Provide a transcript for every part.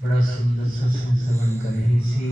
बड़ा सुंदर सत्संग श्रवण कर रही थी।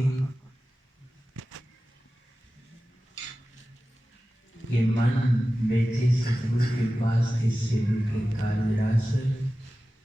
ये मन बेचे सतगुरु के पास के सेवी के कार्यरास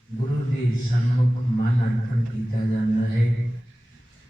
गुरु के सन्मुख मन अर्पण किया जाता है।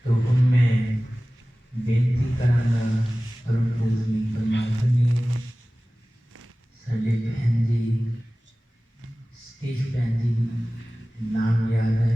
तो उनमें बेनती कराना परम पूजनी परमात्मा साडे बहन जी स्टेज बहन जी नाम याद है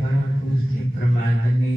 परम पूज्य परमात्मा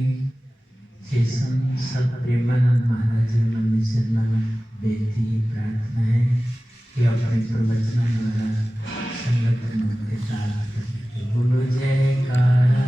शेषन सत्प्रेमानंद महाराज जी में शरणा बेनती प्रार्थना है कि अपने प्रवचन द्वारा संगठन के साथ बोलो जयकारा।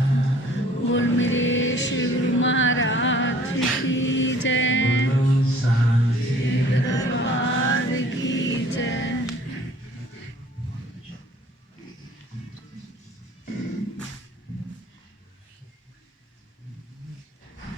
बोल मेरे शिव महाराज की जय। बोलो सांची दरबार की जय।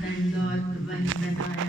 दंडोत वंदनाय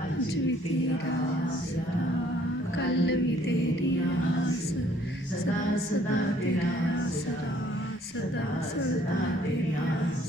आज भी तेरा आसरा, कल भी तेरी आस, सदा सदा तेरा आसरा, सदा सदा तेरी आस।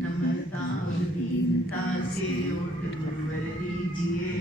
नम्रता और दीनता से उठ गुरुवर दीजिए।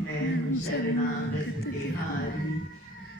मैं हूँ शरणागत तिहारी,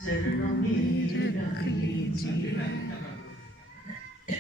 चरणों में रख लीजिए।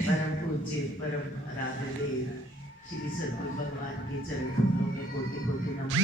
परम पूज्य परम आराध्य देव श्री सद्गुरु भगवान के चरण कमलों में कोटि कोटि नमन।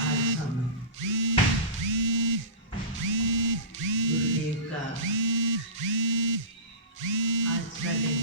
आज हम गुरुदेव का आज का दिन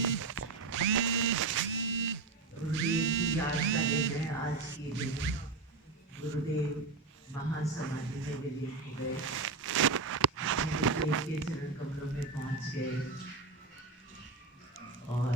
गुरुदेव की याद का दिन है। आज के दिन गुरुदेव महासमाधि में विलीन हो गए, गुरुदेव के चरण कमलों में पहुंच गए और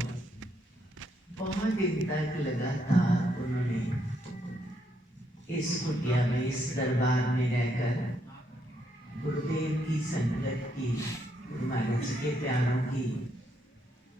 बहुत दिन तक लगातार उन्होंने इस कुटिया में इस दरबार में रहकर गुरुदेव की संगत की, गुरु महाराज के प्यारों की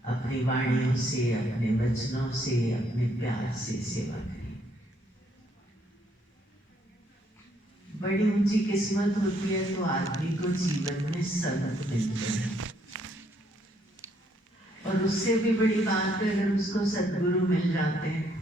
अपनी वाणियों से, अपने वचनों से, अपने प्यार से सेवा करी। बड़ी ऊंची किस्मत होती है तो आदमी को जीवन में संत मिलते हैं, और उससे भी बड़ी बात है अगर उसको सद्गुरु मिल जाते हैं।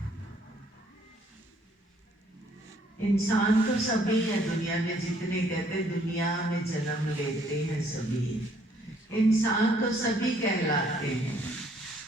इंसान तो सभी है दुनिया में, जितने कहते दुनिया में जन्म लेते हैं सभी, इंसान तो सभी कहलाते हैं,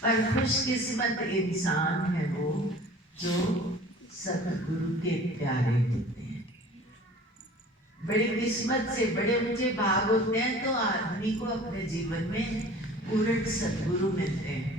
पर खुशकिस्मत इंसान है वो जो सतगुरु के प्यारे होते हैं। बड़ी किस्मत से बड़े ऊंचे भाग होते हैं तो आदमी को अपने जीवन में पूर्ण सतगुरु मिलते हैं।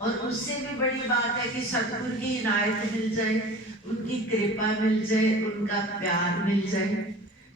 और उससे भी बड़ी बात है कि सतगुरु की इनायत मिल जाए, उनकी कृपा मिल जाए, उनका प्यार मिल जाए।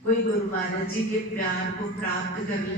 कोई गुरु महाराज जी के प्यार को प्राप्त कर ले,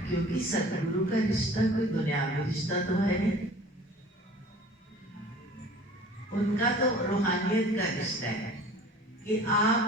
क्योंकि सतगुरु का रिश्ता कोई दुनियावी रिश्ता तो है नहीं, उनका तो रूहानियत का रिश्ता है कि आप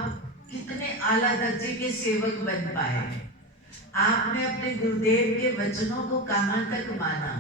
कितने आला दर्जे के सेवक बन पाए। आपने अपने गुरुदेव के वचनों को कहाँ तक माना,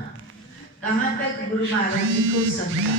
कहाँ तक गुरु महाराज जी को समझा,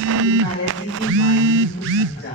गुरु महाराज जी की वाणी को समझा,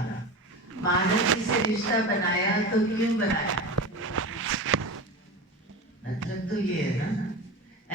महाराज जी से रिश्ता बनाया तो क्यों बनाया। मतलब तो ये है ना,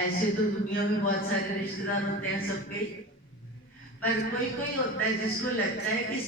ऐसे तो दुनिया में बहुत सारे रिश्तेदार होते हैं सबके, पर कोई कोई होता है जिसको लगता है कि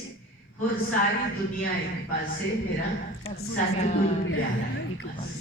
और सारी दुनिया एक पास से, मेरा सतगुरु प्यारा एक पास।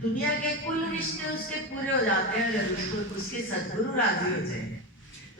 दुनिया के कुल रिश्ते उसके पूरे हो जाते हैं अगर उसको उसके सतगुरु राजी हो जाए,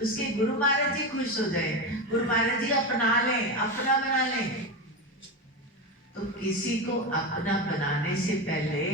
उसके गुरु महाराज जी खुश हो जाए, गुरु महाराज जी अपना लें, अपना बना लें। तो किसी को अपना बनाने से पहले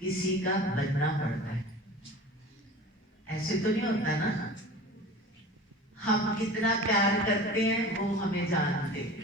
किसी का बनना पड़ता है। ऐसे तो नहीं होता ना, हम कितना प्यार करते हैं वो हमें जानते हैं,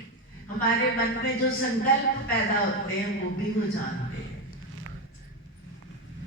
हमारे मन में जो संकल्प पैदा होते हैं वो भी वो जानते हैं।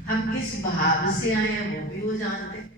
हम किस भाव से आए हैं वो भी वो जानते हैं।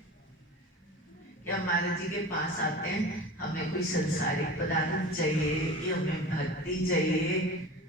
या महाराज जी के पास आते हैं, हमें कोई संसारिक पदार्थ चाहिए कि हमें भक्ति चाहिए,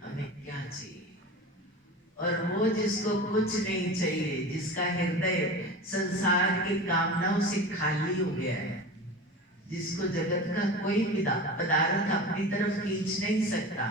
हमें क्या चाहिए? और वो जिसको कुछ नहीं चाहिए, जिसका हृदय संसार की कामनाओं से खाली हो गया है, जिसको जगत का कोई पदार्थ अपनी तरफ खींच नहीं सकता,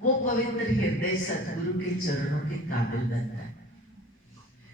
वो पवित्र हृदय सतगुरु के चरणों के काबिल बनता है।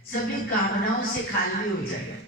सभी कामनाओं से खाली हो जाए,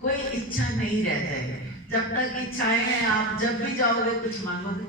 कोई इच्छा नहीं रह जाए। जब तक इच्छाएं हैं, आप जब भी जाओगे कुछ मांगोगे,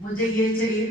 मुझे ये चाहिए,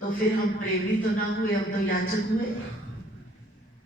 तो फिर हम प्रेमी तो ना हुए, हम तो याचक हुए।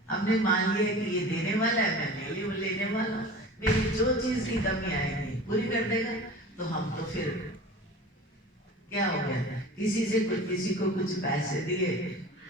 हमने मान लिया कि ये देने वाला है, मैं लेने वाला, मेरी जो चीज की कमी आएगी पूरी कर देगा। तो हम तो फिर क्या हो गया, किसी को कुछ पैसे दिए,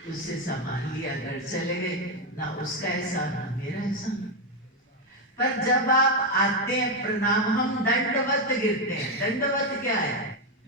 उससे सामान लिया, घर चले गए, ना उसका एहसान ना मेरा एहसान। पर जब आप आते हैं प्रणाम, हम दंडवत गिरते हैं। दंडवत क्या है?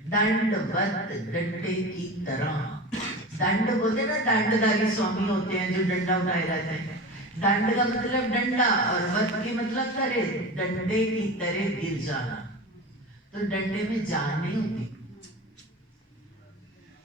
दंडवत, डंडे की तरह। दंड बोलते ना, दंडधारी स्वामी होते हैं जो डंडा उठाए रहते हैं। दंड का मतलब डंडा और वत की मतलब करे, डंडे की तरह गिर जाना। तो डंडे में जान नहीं होती,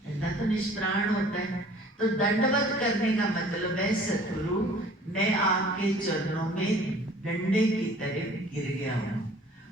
डंडा तो निष्प्राण होता है। तो दंडवत करने का मतलब है सतगुरु मैं आपके चरणों में डंडे की तरह गिर गया हूँ,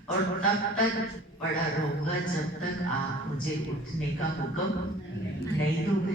और तब तक पड़ा रहूंगा जब तक आप मुझे उठने का हुक्म नहीं दोगे।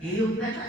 यही होता है ना।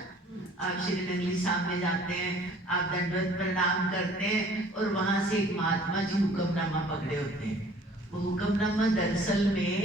आप श्री नंगली साहब में जाते हैं, आप दंडवत प्रणाम करते हैं, और वहां से एक महात्मा जी हुक्मनामा पकड़े होते हैं। वो हुक्मनामा दरअसल में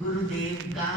गुरुदेव का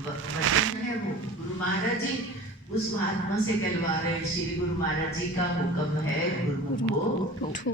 वचन है। वो गुरु महाराज जी उस महात्मा से कहलवा रहे, श्री गुरु महाराज जी का हुक्म है गुरुमुखो।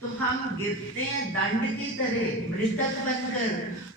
तो हम गिरते हैं दंड की तरह मृतक बनकर,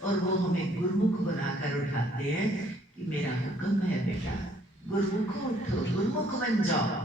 और वो हमें गुरुमुख बनाकर उठाते हैं कि मेरा हुक्म है बेटा, गुरुमुख उठो, गुरुमुख बन जाओ,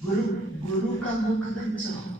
गुरु का मुख बन जाओ।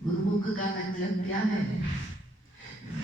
गुरुमुख का मतलब क्या है?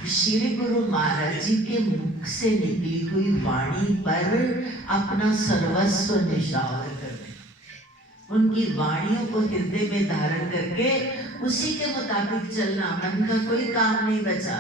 श्री गुरु महाराज जी के मुख से निकली हुई वाणी पर अपना सर्वस्व निछावर कर देना, उनकी वाणियों को हृदय में धारण करके उसी के मुताबिक चलना। मन का कोई काम नहीं बचा,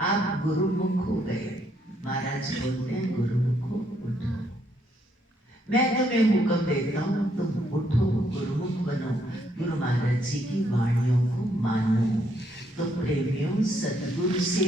आप गुरुमुख हो गए। महाराज बोलते हैं गुरुमुख उठो, मैं तुम्हें हुक्म देता हूँ, तुम उठो, गुरुमुख बनो, गुरु महाराज जी की वाणियों को मानो। तो प्रेमियों, सतगुरु से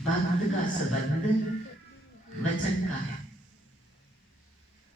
भक्त का संबंध वचन का है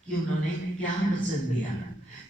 कि उन्होंने क्या वचन दिया।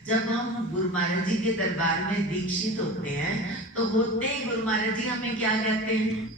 जब हम गुरु महाराज जी के दरबार में दीक्षित होते हैं, तो होते ही गुरु महाराज जी हमें क्या कहते हैं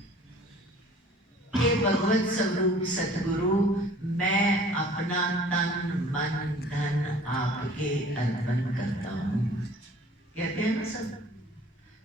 कि भगवत स्वरूप सतगुरु मैं अपना तन मन धन आपके अर्पण करता हूँ। कहते हैं ना सब,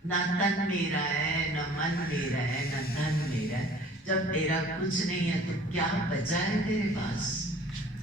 ना तन मेरा है, ना मन मेरा है, ना धन मेरा है। जब तेरा कुछ नहीं है तो क्या बचा है तेरे पास?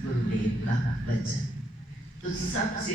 गुरुदेव का वचन। तो सबसे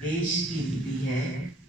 बेशकीमती है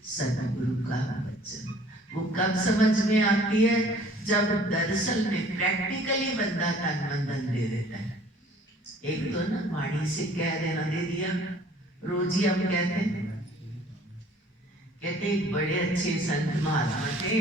सतगुरु का वचन। वो कब समझ में आती है? जब दरअसल में प्रैक्टिकली बंदा तन मन धन दे देता है। एक तो ना वाणी से कह देना, दे दिया, रोज ही हम कहते हैं। कहते एक बड़े अच्छे संत महात्मा थे,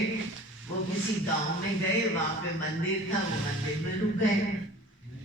वो किसी गांव में गए, वहां पे मंदिर था, वो मंदिर में रुक गए।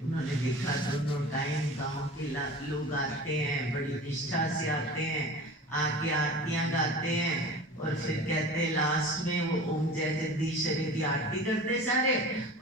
उन्होंने देखा दोनों टाइम गांव के लोग आते हैं, बड़ी निष्ठा से आते हैं, आके आरतियां गाते हैं, और फिर कहते लास्ट में वो ओम जय जगदीश्वरी की आरती करते सारे,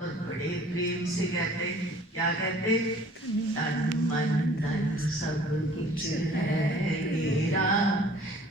और बड़े प्रेम से कहते, क्या कहते? तन मन धन सब कुछ है तेरा,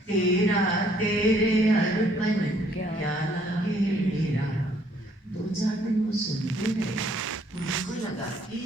तेरा तेरे अर्पण क्या लगे मेरा। दो चार दिन वो सुनते रहे, उनको लगा कि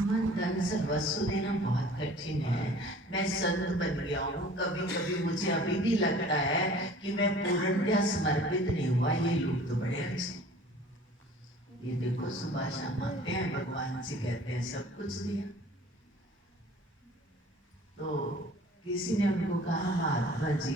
मन धन सर्वस्व देना बहुत कठिन है। मैं संत बन गया हूँ, कभी कभी मुझे अभी भी लगता है कि मैं पूर्णतया समर्पित नहीं हुआ। ये लोग तो बड़े अच्छे, ये देखो सुबह शाम आते हैं, भगवान से कहते हैं सब कुछ दिया। तो किसी ने उनको कहा, महात्मा जी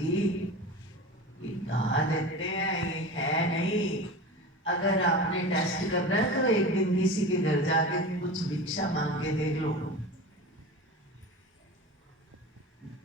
ये गा देते हैं, ये है नहीं, अगर आपने टेस्ट करना है तो एक दिन किसी के घर जाके कुछ भिक्षा मांग के देख लो,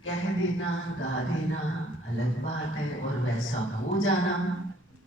कह देना गा देना अलग बात है, और वैसा हो जाना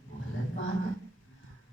वो अलग बात है।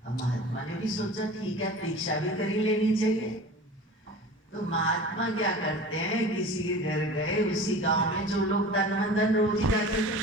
अब महात्मा ने भी सोचा ठीक है परीक्षा भी कर ही लेनी चाहिए, तो महात्मा क्या करते हैं, किसी के घर गए, उसी गांव में जो लोग धन रोज ही जाते थे,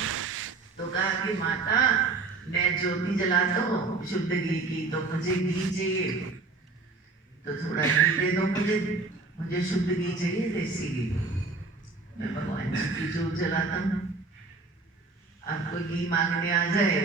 तो कहा कि माता मैं ज्योति जलाता हूँ शुद्ध घी की, तो मुझे घी चाहिए, तो थोड़ा घी दे दो मुझे शुद्ध घी चाहिए, देसी घी, मैं भगवान जी की ज्योत जलाता हूँ। आपको घी मांगने आ जाए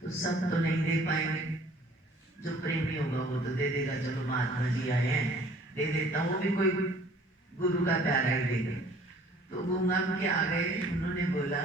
तो सब तो नहीं दे पाएंगे, जो प्रेमी होगा वो तो दे देगा, चलो महात्मा जी आए हैं दे देता हूँ, वो भी कोई गुरु का प्यारा ही देगा। तो गूंगा के आ गए, उन्होंने बोला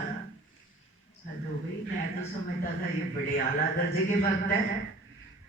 हद हो गई, मैं तो समझता था ये बड़े आला दर्जे के भक्त है,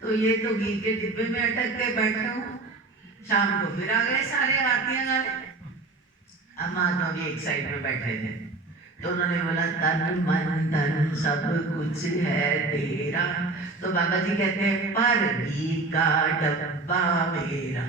तो ये तो घी के डिब्बे में अटक के बैठे हूँ। शाम को फिर आ गए सारे आरतियां गाने, अब महात्मा भी एक साइड में बैठे थे, तो उन्होंने बोला तन मन धन सब कुछ है तेरा, तो बाबा जी कहते हैं पर घी का डब्बा मेरा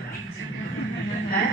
है,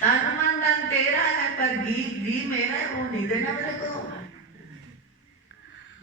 तन मन धन तेरा है पर घी मेरा है, वो नहीं देना मेरे को।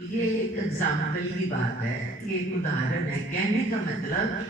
ये एक एग्जाम्पल की बात है, ये एक उदाहरण है। कहने का मतलब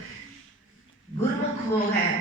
गुरुमुख वो है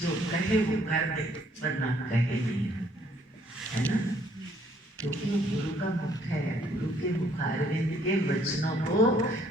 जो कहे वो कर दे, वरना कहे नहीं, है ना, क्योंकि गुरु का मुख है, गुरु के मुखारविंद के वचनों को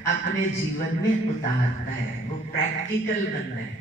अपने जीवन में उतारता है, वो प्रैक्टिकल बनता है।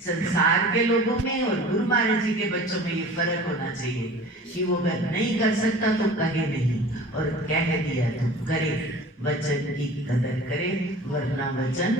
संसार के लोगों में और गुरु महाराज जी के बच्चों में ये फर्क होना चाहिए कि वो अगर नहीं कर सकता तो कहे नहीं, और कह दिया तो करे, वचन की कदर करे, वरना वचन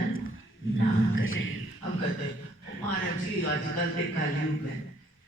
ना करे। अब कहते महाराज जी आजकल तो कलयुग है,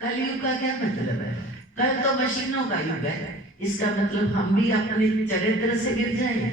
कलयुग का क्या मतलब है, कल तो मशीनों का युग है, इसका मतलब हम भी अपने चरित्र से गिर जाए।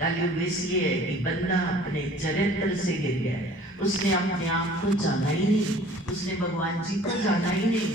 कलयुग इसलिए है कि बंदा अपने चरित्र से गिर गया है, उसने अपने आप को जाना ही नहीं, उसने भगवान जी को जाना ही नहीं।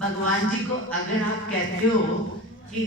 भगवान जी को अगर आप कहते हो कि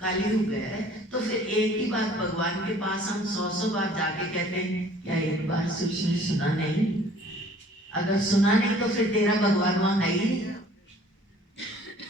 कलयुग है, तो फिर एक ही बात भगवान के पास हम 100 बार जाके कहते हैं, क्या एक बार से उसने सुना नहीं? अगर सुना नहीं तो फिर तेरा भगवान वहां है ही नहीं।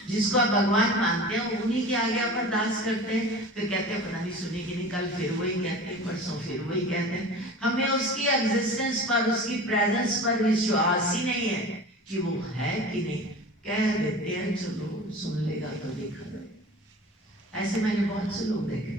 जिसको आप भगवान मानते हैं उन्हीं के आगे आप अरदास करते हैं, फिर कहते हैं पता नहीं सुनी कि नहीं, कल फिर वही कहते हैं, परसों फिर वही कहते हैं। हमें उसकी एग्जिस्टेंस पर, उसकी प्रेजेंस पर विश्वास ही नहीं है कि वो है कि नहीं। कह देते हैं चलो सुन लेगा तो देखा जाए। ऐसे मैंने बहुत से लोग देखे,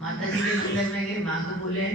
माता जी के मंदिर में गए माँ को बोले,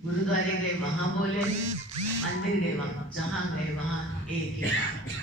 गुरुद्वारे गए वहां बोले, मंदिर गए वहां, जहां गए वहां एक ही बात,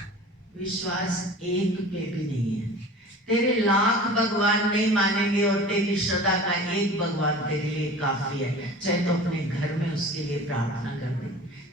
विश्वास एक पे भी नहीं है। तेरे लाख भगवान नहीं मानेंगे और तेरी श्रद्धा का एक भगवान तेरे लिए काफी है, चाहे तो अपने घर में उसके लिए प्रार्थना कर दे।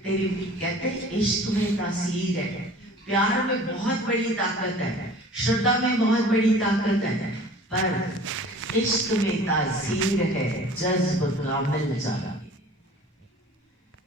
तेरी कहते इश्क में तासीर है, प्यार में बहुत बड़ी ताकत है, श्रद्धा में बहुत बड़ी ताकत है, पर इश्क में तासीर है जज्ब कामिल जाना।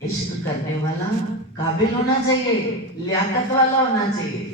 इश्क करने वाला काबिल होना चाहिए, लियाकत वाला होना चाहिए।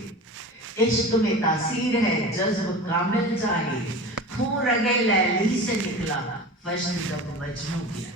इश्क में तासीर है जज्ब कामिल चाहिए। खून रगे लैली से निकला फश्न जब मजनू किया,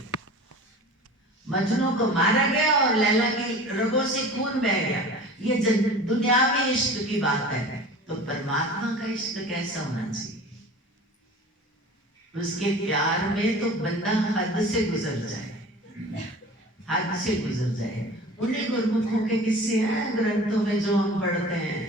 मजनू को मारा गया और लैला की रगों से खून बह गया। ये दुनियावी इश्क की बात है, तो परमात्मा का इश्क कैसा होना चाहिए? उसके प्यार में तो बंदा हद से गुजर जाए, हद से गुजर जाए। उन्हीं गुरमुखों के किस्से हैं ग्रंथों में जो हम पढ़ते हैं,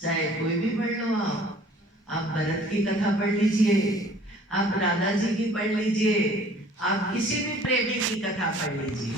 चाहे कोई भी पढ़ लो आप भरत की कथा पढ़ लीजिए, आप राधा जी की पढ़ लीजिए, आप किसी भी प्रेमी की कथा पढ़ लीजिए,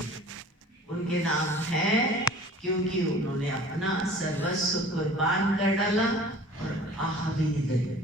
उनके नाम है क्योंकि उन्होंने अपना सर्वस्व कुर्बान कर डाला और आह भी नहीं गए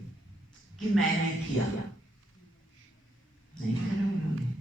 कि मैंने किया, नहीं करा उन्होंने।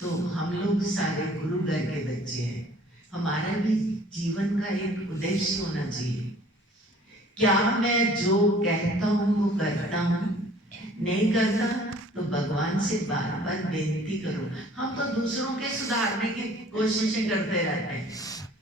तो हम लोग सारे गुरु घर के बच्चे हैं, हमारा भी जीवन का एक उद्देश्य होना चाहिए। क्या मैं जो कहता हूँ वो करता हूँ? नहीं करता तो भगवान से बार बार बेनती करो। हम तो दूसरों के सुधारने की कोशिशें करते रहते हैं,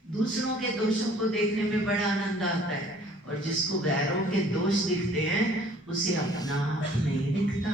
दूसरों के दोषों को देखने में बड़ा आनंद आता है, और जिसको गैरों के दोष दिखते हैं उसे अपना नहीं दिखता।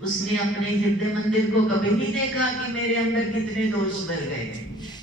उसने अपने हृदय मंदिर को कभी नहीं देखा कि मेरे अंदर कितने दोष भर गए।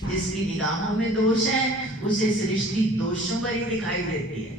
जिसकी निगाहों में दोष है उसे सृष्टि दोषों भरी दिखाई देती है,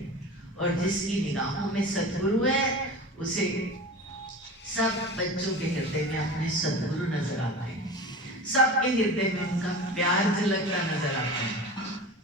और जिसकी निगाहों में सद्गुरु है उसे सब बच्चों के हृदय में अपने सद्गुरु नजर आते हैं। सबके हृदय में उनका प्यार झलकता नजर आता है।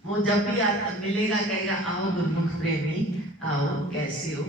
वो जब भी मिलेगा कहेगा, आओ गुरुमुख प्रेमी, आओ, कैसे हो,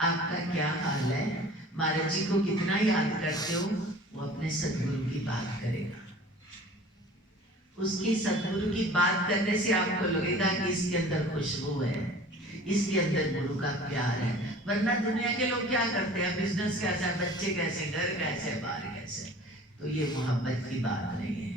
आपका क्या हाल है, महाराज जी को कितना याद करते हो। वो अपने सद्गुरु की बात करेगा। उसकी सद्गुरु की बात करने से आपको लगेगा कि इसके अंदर खुशबू है, इसके अंदर गुरु का प्यार है। वरना दुनिया के लोग क्या करते हैं, बिजनेस कैसा है, बच्चे कैसे, घर कैसे, बाहर कैसे। तो ये मोहब्बत की बात नहीं है।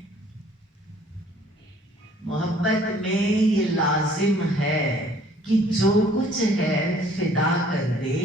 मोहब्बत में ये लाजिम है कि जो कुछ है फिदा कर दे।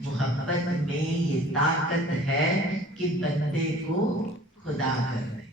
मोहब्बत में ये ताकत है कि बंदे को खुदा कर दे।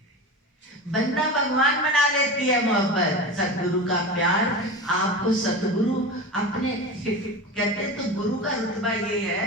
बंदा भगवान बना लेती है मोहब्बत। सतगुरु का प्यार आपको सतगुरु अपने कहते हैं। तो गुरु का रुतबा ये है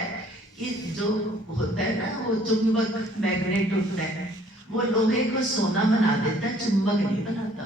कि जो होता है ना, वो चुंबक मैग्नेट होता है, वो लोहे को सोना बना देता है, चुंबक नहीं बनाता।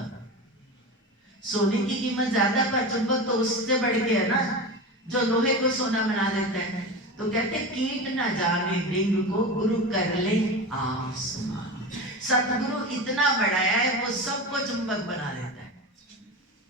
सोने की कीमत ज्यादा, पर चुंबक तो उससे बढ़ के है ना, जो लोहे को सोना बना देता है। तो कहते कीट ना जाने रिंग को गुरु कर ले आसमान। सतगुरु इतना बड़ा है, वो सबको चुंबक बना देता है।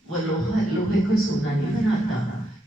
वो लोहे को सोना नहीं बनाता,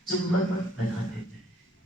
चुंबक बना देता है,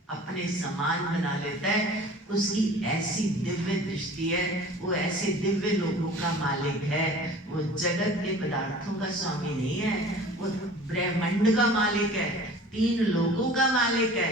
अपने समान बना लेता है। उसकी ऐसी दिव्य दृष्टि है, वो ऐसे दिव्य लोगों का मालिक है। वो जगत के पदार्थों का स्वामी नहीं है, वो ब्रह्मांड का मालिक है, 3 लोगों का मालिक है।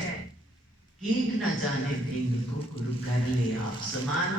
कीट न जाने भृंग को गुरु कर ले आप समान।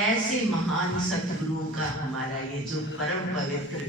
ऐसे महान सतगुरुओं का हमारा ये जो परम पवित्र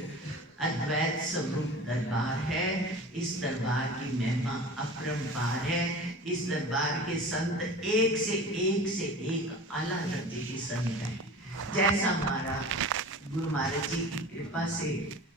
अद्वैत स्वरूप दरबार है, इस दरबार की महिमा अपरंपार है। इस दरबार के संत एक से एक आला दर्जे के संत हैं। जैसा हमारा गुरु महाराज जी की कृपा से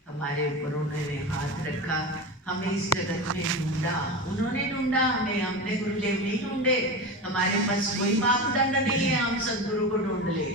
हमारे ऊपर उन्होंने हाथ रखा, हमें इस जगत में ढूंढा, उन्होंने ढूंढा हमें, हमने गुरुदेव नहीं ढूंढे। हमारे पास कोई मापदंड नहीं है हम सदगुरु को ढूंढ ले।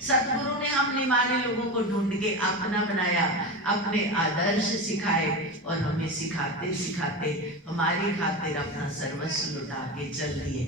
सतगुरु ने हम निमाने लोगों को ढूंढ के अपना बनाया, अपने आदर्श सिखाए, और हमें सिखाते सिखाते हमारी खातिर अपना सर्वस्व लुटा के चल दिए।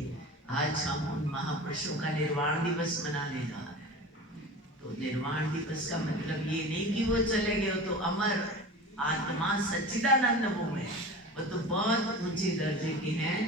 आज हम उन महापुरुषों का निर्वाण दिवस मनाने जा रहे हैं। तो निर्वाण दिवस का मतलब ये नहीं कि वो चले गए, तो अमर आत्मा सच्चिदानंद वो है, वो तो बहुत ऊंचे दर्जे के हैं।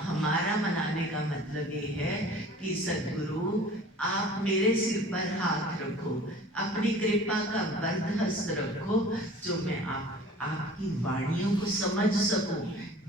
हमारा मनाने का मतलब ये है कि सद्गुरु आप मेरे सिर पर हाथ रखो, अपनी कृपा का वरद हस्त रखो, जो मैं आपकी वाणियों को समझ सकूं,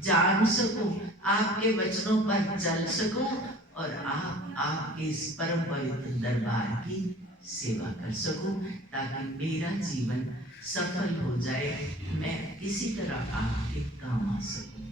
जान सकूं, आपके वचनों पर चल सकूं, और आपके इस परम पवित्र दरबार की सेवा कर सकूं, ताकि मेरा जीवन सफल हो जाए, मैं किसी तरह आपके काम आ सकूं।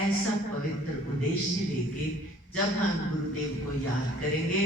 ऐसा पवित्र उद्देश्य लेके जब हम गुरुदेव को याद करेंगे,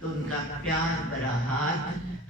तो उनका प्यार भरा हाथ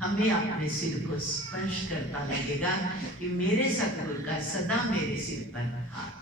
हमें अपने सिर को स्पर्श करता लगेगा कि मेरे सतगुरु का सदा मेरे सिर पर हाथ।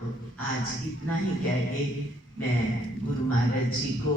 तो आज इतना ही कह के मैं गुरु महाराज जी को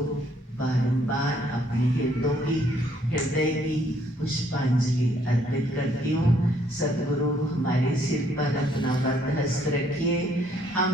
बारंबार अपने हृदय की पुष्पांजलि अर्पित करती हूँ। सतगुरु हमारे सिर पर अपना वरद हस्त रखिए, हम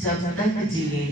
जब तक जिए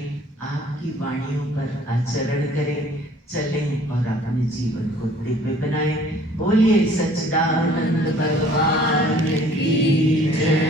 आपकी वाणियों पर आचरण करें, चलें और अपने जीवन को दिव्य बनाएं। बोलिए सच्चिदानंद भगवान की जय।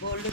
बोलो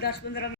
10-15